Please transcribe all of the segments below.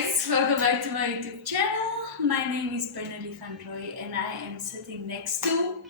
guys, welcome back to my YouTube channel. My name is BERNELEE and I am sitting next to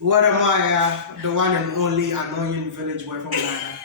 Wode Maya, the one and only annoying village boy from Ghana.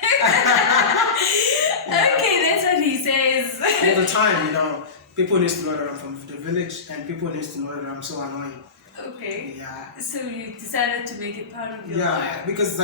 Okay, that's what he says. All the time, people need to know that I'm from the village and people need to know that I'm so annoying. Okay. Yeah. So you decided to make it part of your life. Because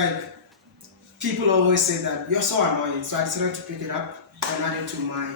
people always say that you're so annoying, so I decided to pick it up and add it to my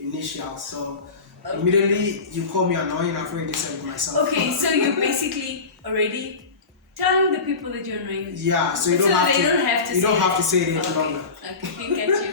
initials. So immediately you call me annoying, I've already said it myself. Okay, so you're basically already telling the people that you're annoying. Yeah, so you don't have to say it any longer. Okay, you get you.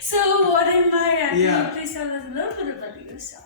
So Wode Maya, can you please tell us a little bit about yourself?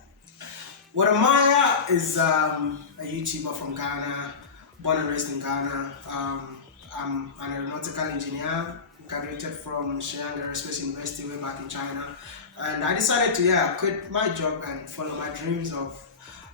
Wode Maya is a YouTuber from Ghana, born and raised in Ghana. I'm an aeronautical engineer, graduated from Shenyang Aerospace University way back in China. And I decided to quit my job and follow my dreams of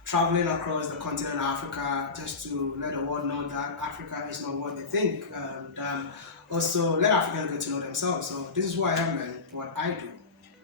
traveling across the continent of Africa, just to let the world know that Africa is not what they think, and also let Africans get to know themselves. So this is who I am and what I do.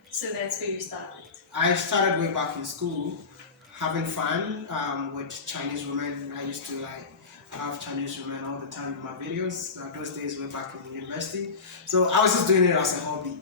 So that's where you started? I started way back in school, having fun with Chinese women. I used to have Chinese women all the time in my videos. Those days way back in university. So I was just doing it as a hobby,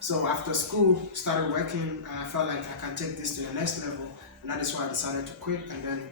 So after school, started working, and I felt like I can take this to the next level. And that is why I decided to quit and then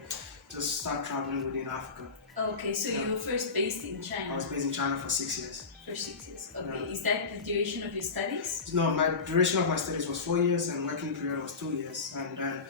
just start traveling within Africa. Okay, so you were first based in China? I was based in China for 6 years. For 6 years, okay. Yeah. Is that the duration of your studies? No, my duration of my studies was 4 years and working period was 2 years. And then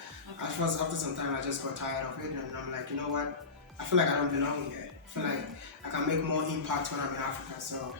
after some time, I just got tired of it and I'm like, you know what? I feel like I don't belong here. I feel like I can make more impact when I'm in Africa. So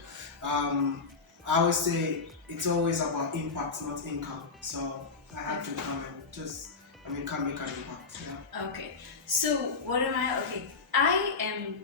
I always say it's always about impact, not income. So I had to come and can make an impact. Yeah. Okay. So what am I? Okay, I am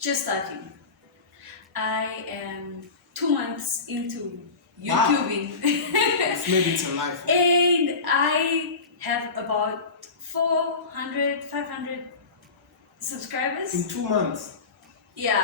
just starting. I am 2 months into YouTubing. It's made it to life. And I have about 400, 500 subscribers. In 2 months? Yeah.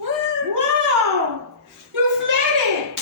Wow! You've made it!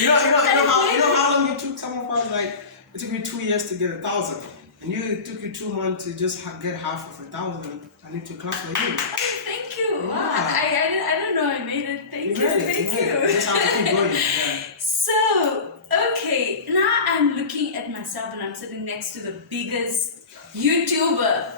You know how long it took some of us? It took me 2 years to get 1,000. And it took you 2 months to just get half of 1,000. I need to clap for you. Oh, thank you. Wow. I don't know I made it. Thank you. Thank you. You just have to keep going. Yeah. So, okay. Now I'm looking at myself and I'm sitting next to the biggest YouTuber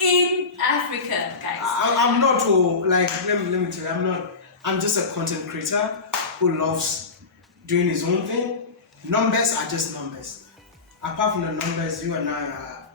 in Africa, guys. I'm not, let me tell you, I'm just a content creator who loves doing his own thing. Numbers are just numbers. Apart from the numbers, you and I are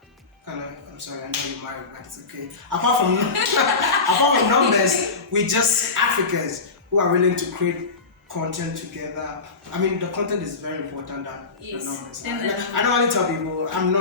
I'm sorry, I know you're married, but it's okay. Apart from numbers, we're just Africans who are willing to create content together. I mean, the content is very important than the numbers. I normally tell people, I'm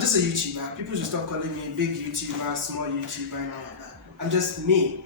just a YouTuber. People should stop calling me big YouTuber, small YouTuber, and all of that. I'm just me.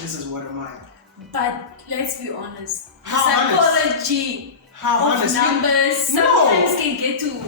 This is Wode Maya. But let's be honest. Psychology of numbers sometimes can get to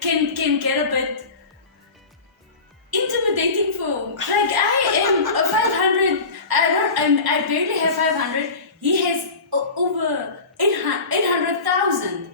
can get a bit intimidating for I am a 500. I barely have 500. He has over 800,000.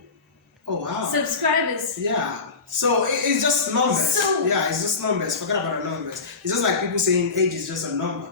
Oh wow! Subscribers. Yeah. So it's just numbers. It's just numbers. Forget about the numbers. It's just like people saying age is just a number.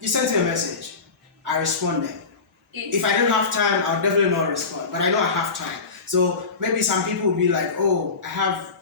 You sent me a message. I responded. If I didn't have time, I would definitely not respond. But I know I have time. So maybe some people will be like, oh, I have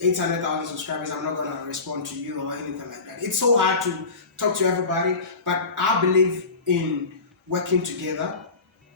800,000 subscribers. I'm not going to respond to you or anything like that. It's so hard to talk to everybody. But I believe in working together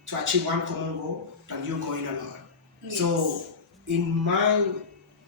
to achieve one common goal than you going alone. Yes. So in my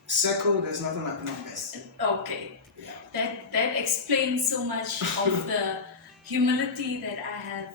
circle, there's nothing like numbers. Okay. Yeah. That explains so much of the humility that I have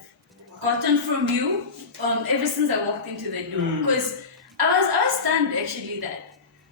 gotten from you ever since I walked into the door. Because I was stunned actually that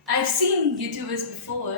I've seen YouTubers before,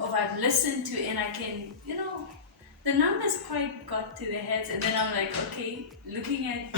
or I've listened to, and I can, the numbers quite got to their heads, and then I'm like, okay, looking at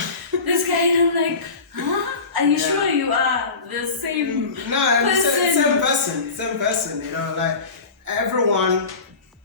this guy, and I'm like, huh? Are you sure you are the same person? Same person, everyone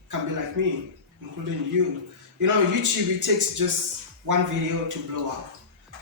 can be like me, including you. YouTube, it takes just one video to blow up.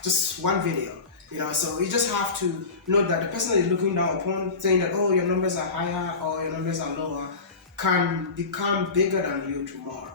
Just one video. You know, so you just have to know that the person that is looking down upon, saying that, oh, your numbers are higher or your numbers are lower, can become bigger than you tomorrow.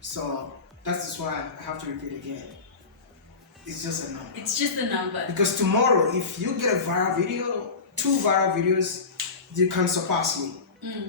So that's why I have to repeat again. It's just a number. It's just a number. Because tomorrow, if you get a viral video, 2 viral videos, you can surpass me.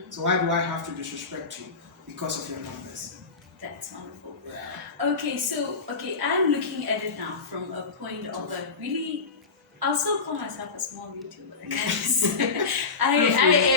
So why do I have to disrespect you because of your numbers? That's wonderful. Yeah. Okay, so I'm looking at it now from a point of a really. I'll still call myself a small YouTuber, guys. I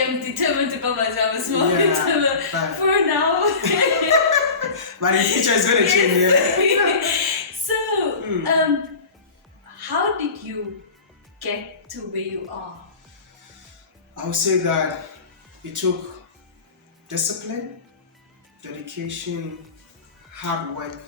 am determined to call myself a small YouTuber for now. But in the future, it's going to change. Yeah. So, how did you get to where you are? I would say that it took discipline, dedication, hard work,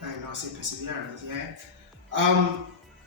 and I'll say perseverance. Yeah.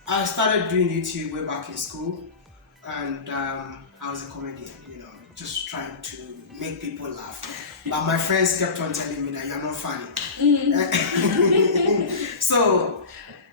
I started doing YouTube way back in school, and I was a comedian, you know, just trying to make people laugh. But my friends kept on telling me that you're not funny. So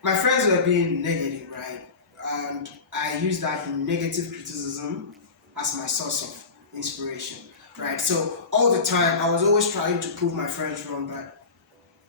my friends were being negative, right? And I used that negative criticism as my source of inspiration, right? So all the time I was always trying to prove my friends wrong, but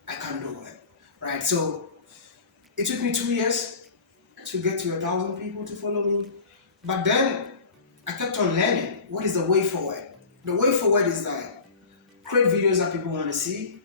I can't do it, right? So it took me 2 years to get to 1,000 people to follow me. But then I kept on learning. What is the way forward? The way forward is that create videos that people want to see,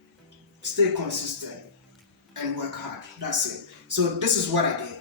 stay consistent, and work hard. That's it. So this is what I did.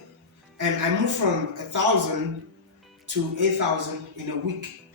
And I moved from 1,000 to 8,000 in a week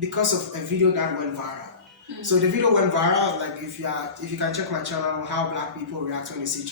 because of a video that went viral. So the video went viral. Like if you can check my channel, how black people react when they see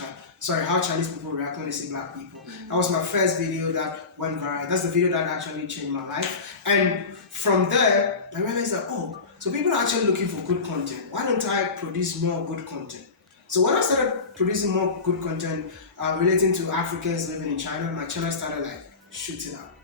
how Chinese people react when they see black people. That was my first video that went viral. That's the video that actually changed my life. And from there, I realized that, oh, so people are actually looking for good content. Why don't I produce more good content? So when I started producing more good content relating to Africans living in China, my channel started like shooting up.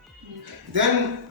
Then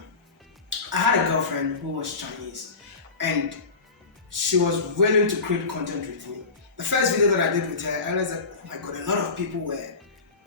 I had a girlfriend who was Chinese, and she was willing to create content with me. The first video that I did with her, I was like, oh my god, a lot of people were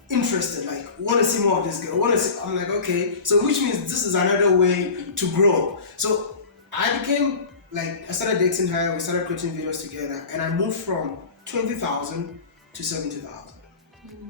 interested, like, want to see more of this girl, I'm like, okay, so which means this is another way to grow. So I became, like, I started dating her, we started creating videos together, and I moved from 20,000 to 70,000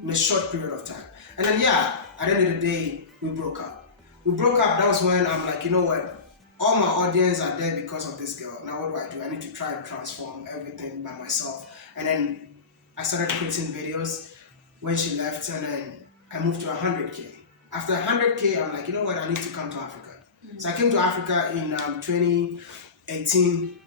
in a short period of time. And then at the end of the day, we broke up. That was when I'm like, you know what? All my audience are there because of this girl. Now what do? I need to try and transform everything by myself. And then I started creating videos when she left, and then I moved to 100K. After 100K, I'm like, you know what? I need to come to Africa. So I came to Africa in 2018.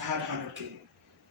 I had 100K.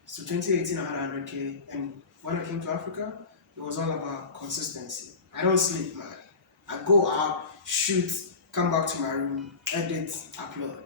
So 2018, I had 100K. And when I came to Africa, it was all about consistency. I don't sleep, man. I go out, shoot, come back to my room, edit, upload.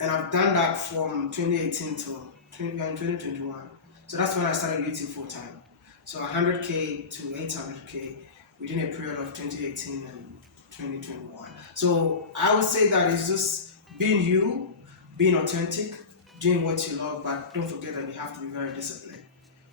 And I've done that from 2018 to 2021. So that's when I started YouTube full time. So 100K to 800K within a period of 2018 and 2021. So I would say that it's just being you, being authentic, doing what you love, but don't forget that you have to be very disciplined.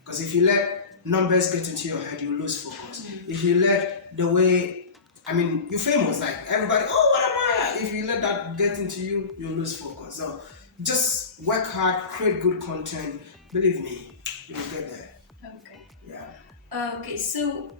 Because if you let numbers get into your head, you lose focus. If you let the way, you're famous, like everybody, oh, Wode Maya. If you let that get into you, you lose focus. So just work hard, create good content. Believe me, you will get there. Okay. Yeah. Okay, so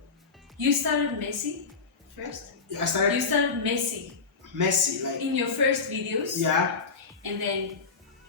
you started messy first? I started. You started messy. Messy, like. In your first videos? Yeah. And then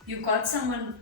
you got someone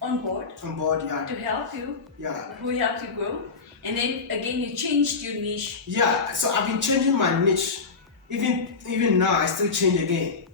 on board. Yeah. To help you. Yeah. Who helped you grow. And then again you changed your niche. Yeah, so I've been changing my niche. Even now I still change again.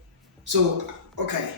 So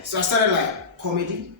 so I started like comedy.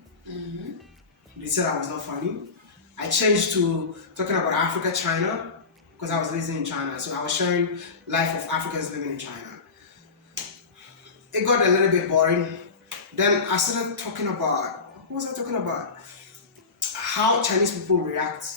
They said I was not funny. I changed to talking about Africa, China, because I was living in China. So I was sharing life of Africans living in China. It got a little bit boring. Then I started talking about, what was I talking about? How Chinese people react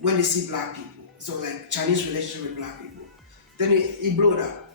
when they see black people. So like Chinese relationship with black people. Then it blew up.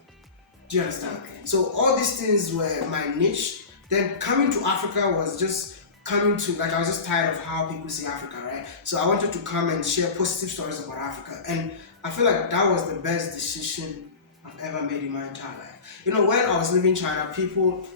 Do you understand? Okay. So all these things were my niche. Then coming to Africa was just coming to, like, I was just tired of how people see Africa, right? So I wanted to come and share positive stories about Africa. And I feel like that was the best decision I've ever made in my entire life. You know, when I was living in China, people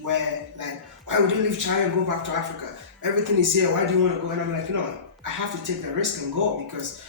were like, why would you leave China and go back to Africa? Everything is here, why do you want to go? And I'm like, you know, I have to take the risk and go, because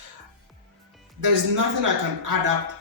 there's nothing I can add up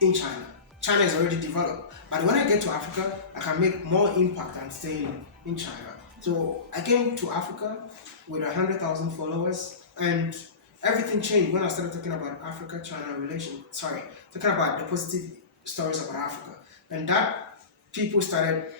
in China. China is already developed. But when I get to Africa, I can make more impact than staying in China. So I came to Africa with 100,000 followers, and everything changed when I started talking about Africa-China relation. Talking about the positive stories about Africa. And that people started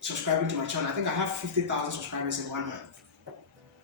subscribing to my channel. I think I have 50,000 subscribers in 1 month.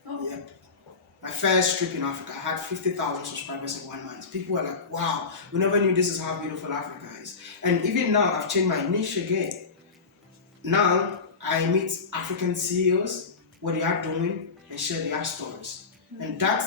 Oh. Yep. My first trip in Africa, I had 50,000 subscribers in 1 month. People were like, wow, we never knew this is how beautiful Africa is. And even now, I've changed my niche again. Now, I meet African CEOs, what they are doing, and share their stories. And that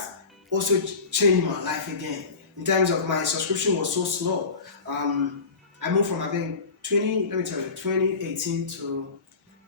also changed my life again. In terms of my subscription was so slow. I moved from, I think, 2018 to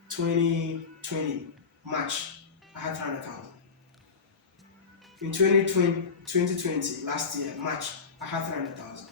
2020, March, I had 300,000. In 2020, last year, March, I had 300,000.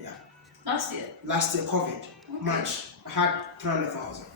Yeah. Last year, COVID, okay. March, I had 300,000.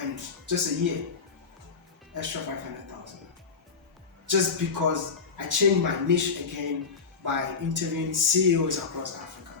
And just a year, extra 500,000. Just because I changed my niche again by interviewing CEOs across Africa.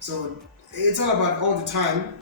So it's all about all the time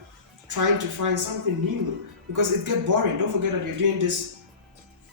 trying to find something new, because it gets boring. Don't forget that you're doing this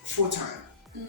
full time.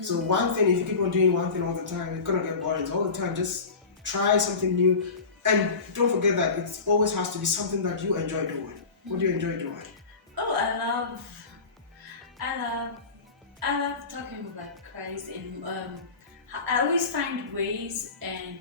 So one thing, if you keep on doing one thing all the time, it's gonna get boring. So all the time, just try something new, and don't forget that it always has to be something that you enjoy doing. What do you enjoy doing? oh, I love talking about Christ, and I always find ways and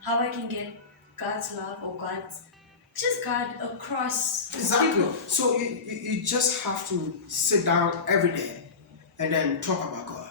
how I can get God's love or God across Exactly. people. So you just have to sit down every day and then talk about God.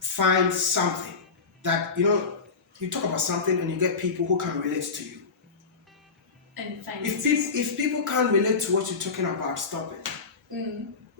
Find something that, you talk about something and you get people who can relate to you. And find If people can't relate to what you're talking about, stop it.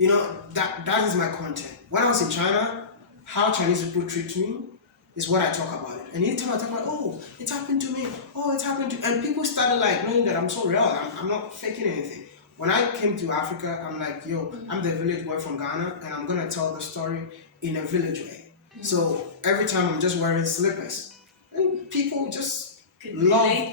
That is my content. When I was in China, how Chinese people treat me is what I talk about it. And anytime I talk about, oh, it happened to me, oh, it happened to, and people started like knowing that I'm so real. I'm not faking anything. When I came to Africa, I'm like, yo, I'm the village boy from Ghana, and I'm gonna tell the story in a village way. So every time I'm just wearing slippers, and people just love,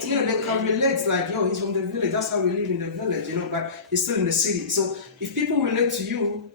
they can relate, like, yo, he's from the village, that's how we live in the village, but he's still in the city. So if people relate to you,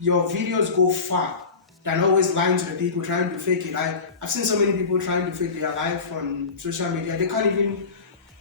your videos go far than always lying to the people, trying to fake it. I've seen so many people trying to fake their life on social media, they can't even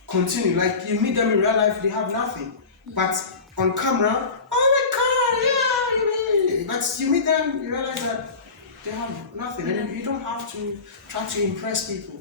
continue. Like, you meet them in real life, they have nothing. But on camera, oh my God, yeah, but you meet them, you realize that they have nothing. And you don't have to try to impress people.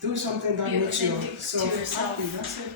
Do something that makes yourself happy. That's it.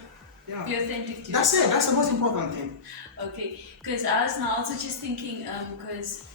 Yeah. Be authentic to That's yourself. it. That's the most important thing. Okay, because I was now also just thinking, because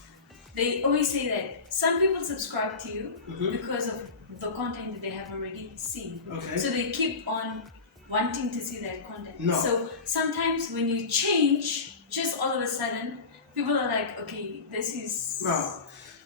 they always say that some people subscribe to you because of the content that they have already seen. Okay. So they keep on wanting to see that content. No. So sometimes when you change, just all of a sudden, people are like, okay, this is...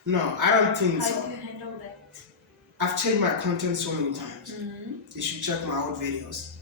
No, I don't think so. How do you handle that? I've changed my content so many times. You should check my old videos.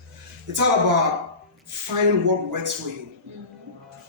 It's all about finding what works for you.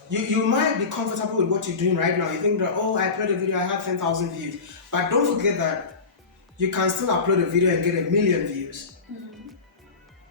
You might be comfortable with what you're doing right now. You think that, oh, I uploaded a video, I had 10,000 views. But don't forget that you can still upload a video and get 1 million views.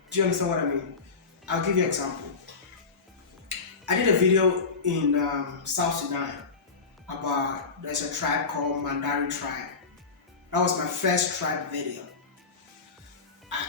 Do you understand what I mean? I'll give you an example. I did a video in South Sudan about, there's a tribe called Mandari tribe. That was my first tribe video.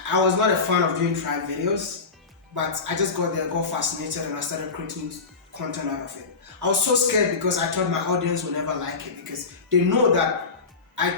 I was not a fan of doing tribe videos, but I just got there, got fascinated, and I started creating content out of it. I was so scared because I thought my audience would never like it, because they know that I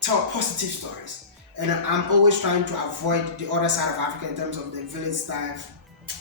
tell positive stories. And I'm always trying to avoid the other side of Africa in terms of the village style.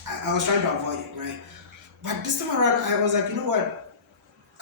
I was trying to avoid it, right? But this time around, I was like, you know what?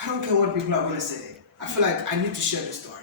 I don't care what people are going to say. I feel like I need to share the story.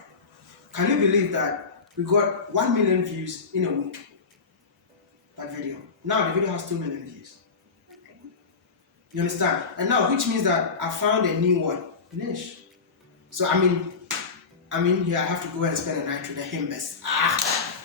Can you believe that we got 1 million views in a week? That video. Now the video has 2 million views. You understand? And now, which means that I found a new one, niche. So I mean, here I have to go and spend a night with the himbers.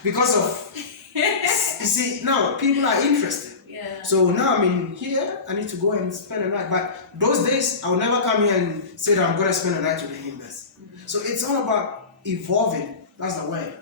Because of, you see, now people are interested. Yeah. So now I'm in here, I need to go and spend a night. But those days, I will never come here and say that I'm going to spend a night with the himbers. So it's all about evolving. That's the word.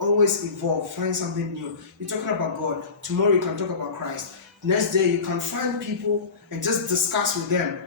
Always evolve, find something new. You're talking about God. Tomorrow you can talk about Christ. Next day you can find people and just discuss with them.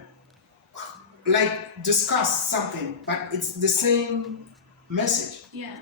Like discuss something, but it's the same message. Yeah.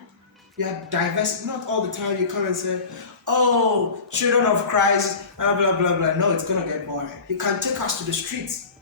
You are diverse. Not all the time you come and say, "Oh, children of Christ," blah blah blah blah. No, it's gonna get boring. You can take us to the streets.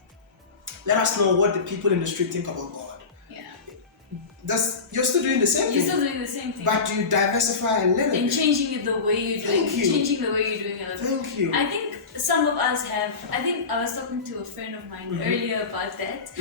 Let us know what the people in the street think about God. Yeah. You're still doing the same You're thing. still doing the same thing. But you diversify a little and bit. changing it the way you're doing. Changing the way you're doing it. Thank you. I think some of us have. I think I was talking to a friend of mine earlier about that,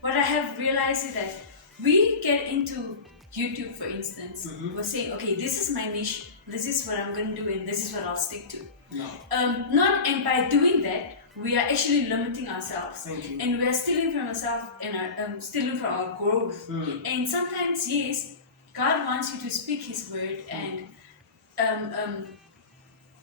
what I have realized is that we get into YouTube, for instance. We're saying, okay, this is my niche. This is what I'm going to do, and this is what I'll stick to. No. And by doing that, we are actually limiting ourselves. Thank you. And we are stealing from ourselves and stealing from our growth. And sometimes, yes, God wants you to speak His word and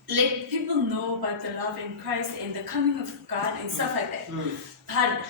let people know about the love in Christ and the coming of God and stuff like that. But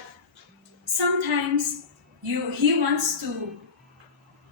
sometimes He wants to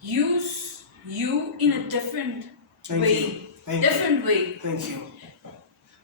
use you in a different way. Different way. Thank you.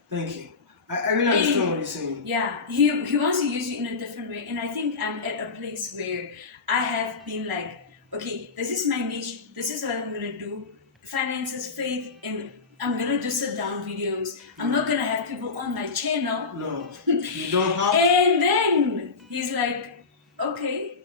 Thank you. I really understand what you're saying. Yeah, he wants to use you in a different way. And I think I'm at a place where I have been like, okay, this is my niche, this is what I'm going to do. Finances, faith, and I'm going to do sit-down videos. I'm not going to have people on my channel. No, you don't have. And then he's like, okay,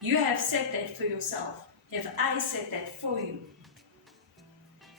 you have said that for yourself. Have I said that for you?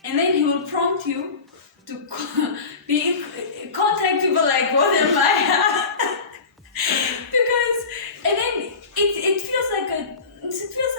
And then he will prompt you to contact people like Wode Maya. Because, and then it feels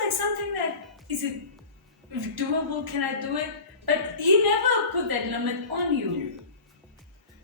like something that, is it doable? Can I do it? But he never put that limit on you.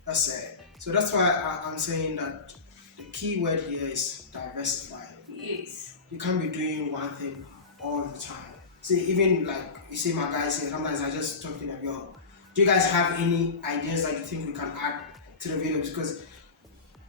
That's it. So that's why I'm saying that the key word here is diversify. Yes. You can't be doing one thing all the time. See, even like you see my guys here, sometimes I just talk to them, yo, do you guys have any ideas that you think we can add to the videos? Because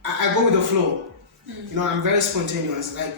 I go with the flow. You know, I'm very spontaneous. Like,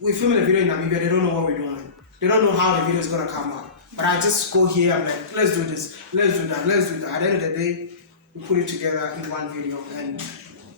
we film a video in Namibia, they don't know what we're doing. They don't know how the video is going to come out. But I just go here, I'm like, let's do this, let's do that, let's do that. At the end of the day, we put it together in one video and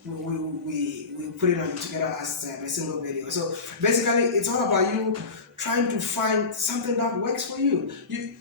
we put it together as a single video. So basically, it's all about you trying to find something that works for you.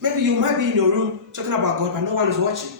Maybe you might be in your room talking about God, but no one is watching.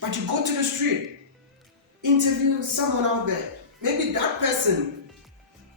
But you go to the street, interview someone out there. Maybe that person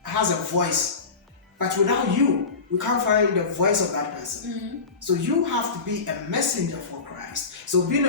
has a voice, but without you, we can't find the voice of that person. So you have to be a messenger for Christ. So being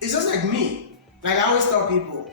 it's just like me. Like I always tell people,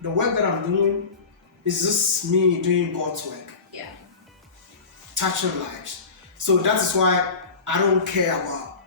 the work that I'm doing is just me doing God's work. Yeah. Touching lives. So that is why I don't care about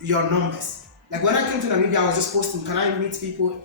your numbers. Like when I came to Namibia, I was just posting, can I meet people?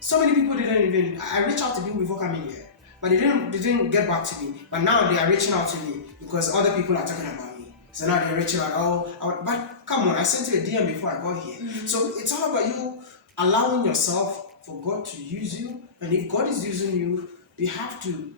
So many people didn't even, I reached out to people before coming here, but they didn't get back to me. But now they are reaching out to me because other people are talking about me. So now they're reaching out, but come on, I sent you a DM before I got here. So it's all about you allowing yourself for God to use you. And if God is using you, you have to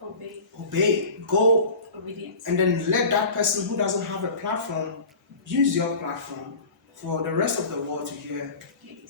obey, go. Obedience. And then let that person who doesn't have a platform use your platform for the rest of the world to hear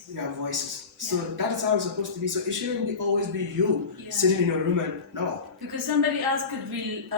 your voices. So that is how it's supposed to be. So it shouldn't always be you sitting in your room and no. Because somebody else could be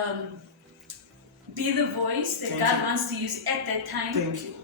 the voice that God wants to use at that time. Thank you.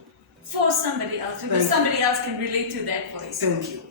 For somebody else, because somebody else can relate to that voice. Thank you.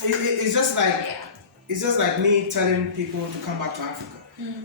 It's just like me telling people to come back to Africa.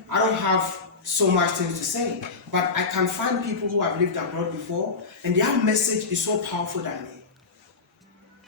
I don't have so much things to say, but I can find people who have lived abroad before, and their message is so powerful than me.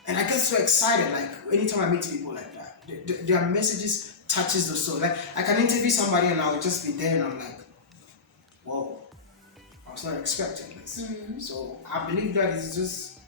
And I get so excited, like anytime I meet people like that, their messages touches the soul. Like I can interview somebody and I'll just be there and I'm like, whoa, I was not expecting this. So I believe that it's just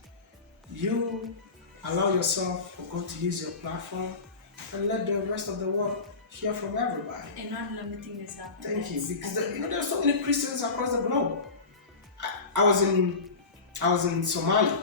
you allow yourself for God to use your platform and let the rest of the world hear from everybody. And not limiting yourself. Thank you, because there are so many Christians across the globe. I was in Somalia.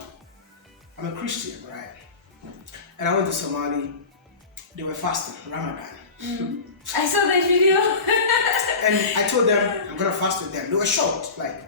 I'm a Christian, right? And I went to Somalia. They were fasting, Ramadan. I saw that video. And I told them I'm gonna fast with them. They were shocked, like,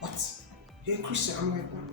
what? You're a Christian? I'm like, what?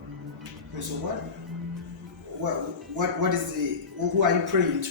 And so what? What is who are you praying to?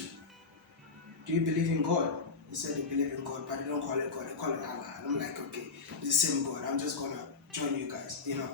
Do you believe in God? They said they believe in God, but they don't call it God, they call it Allah. And I'm like, okay, it's the same God. I'm just gonna join you guys, you know.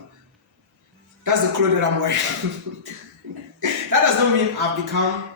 That's the clothes that I'm wearing. That does not mean I've become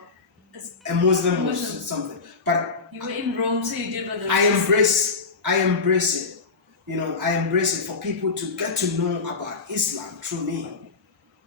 a Muslim or something. But you were in Rome, so you did what the I embrace it. You know, I embrace it for people to get to know about Islam through me.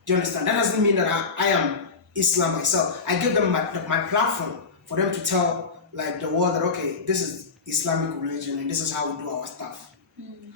Do you understand? That doesn't mean that I am Islam myself. I give them my platform for them to tell like the world that, okay, this is Islamic religion and this is how we do our stuff.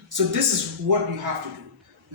So this is what you have to do.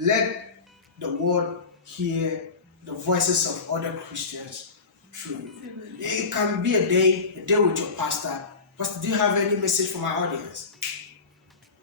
Let the world hear the voices of other Christians through you. It can be a day with your pastor. Pastor, do you have any message for my audience?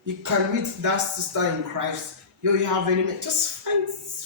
You can meet that sister in Christ. You have any, just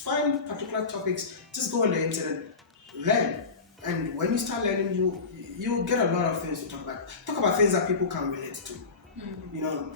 find particular topics. Just go on the internet, learn. And when you start learning, you get a lot of things to talk about. Talk about things that people can relate to. You know,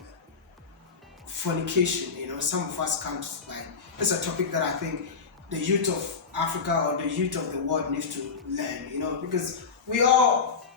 fornication, you know, some of us can't, like, it's a topic that I think the youth of Africa or the youth of the world needs to learn, you know, because we all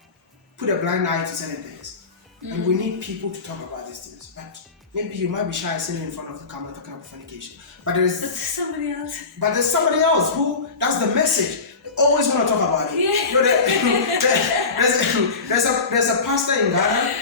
put a blind eye to certain things. And we need people to talk about these things. But maybe you might be shy sitting in front of the camera talking about fornication. But there's somebody else. But there's somebody else who, that's the message. They always want to talk about it. Yeah. You know, there's a pastor in Ghana.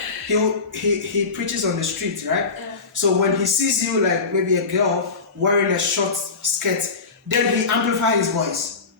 He preaches on the street, right? So when he sees you, like maybe a girl wearing a short skirt, then he amplifies his voice.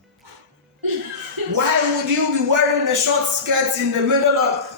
Why would you be wearing a short skirt in the middle of...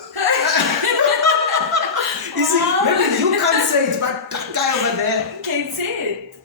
You see, maybe you can't say it, but that guy over there can say it.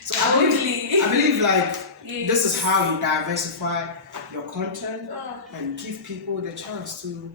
So I believe like this is how you diversify your content and give people the chance to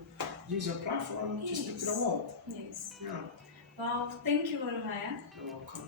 use your platform to speak to the world. Yes. Yeah. Well, thank you, Wode Maya. You're welcome.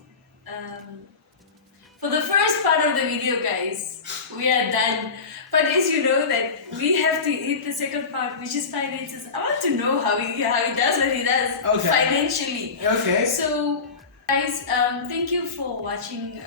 For the first part of the video, guys, we are done. But as you know that we have to hit the second part, which is finances. I want to know how he does what he does financially. Okay. So, guys, thank you for watching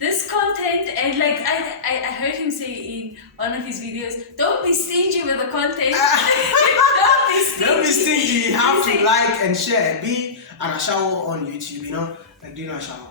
this content. And like I heard him say in one of his videos, don't be stingy with the content. Don't be stingy. Don't be stingy. You have to like and share. Be an Ashawo on YouTube, you know? Like, do you know Ashawo?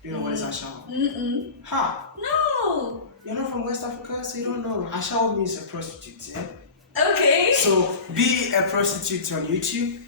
Do you know what is Ashawo? Ha! No! You're not from West Africa, so you don't know. Ashawo means a prostitute, yeah? Okay. So, be a prostitute on YouTube.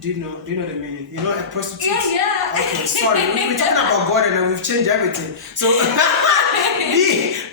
Do you know the meaning? You're not a prostitute? Yeah. Okay, sorry. We're talking about God and we've changed everything. So,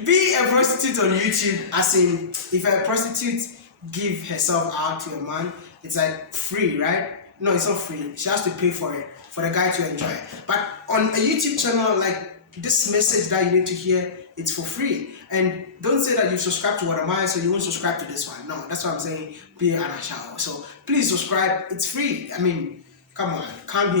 be a prostitute on YouTube. As in, if a prostitute give herself out to a man, it's like free, right? No, it's not free. She has to pay for it, for the guy to enjoy it. But on a YouTube channel, like this message that you need to hear, it's for free. And don't say that you subscribe to Wode Maya, so you won't subscribe to this one. No, that's what I'm saying. Be an Ashawo. So please subscribe. It's free. I mean, come on. Come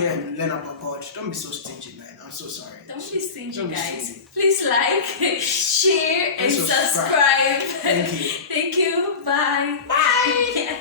here and learn about God. Don't be so stingy, man. I'm so sorry. Don't be stingy, Don't be guys. stingy. Please like, share, and subscribe. Thank you. Thank you. Bye. Bye.